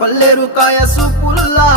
పల్లెరు కాయ సూపుల్లా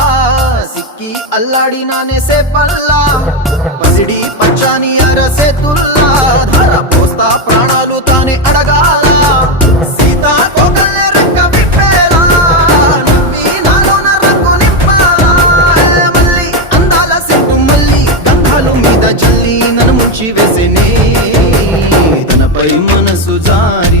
సిక్కి అల్లాడినానే సేపల్లా పసిడి పచ్చాని అరసేతుల్లా ధర పోస్తా ప్రాణాలు తానే అడగాల సీతా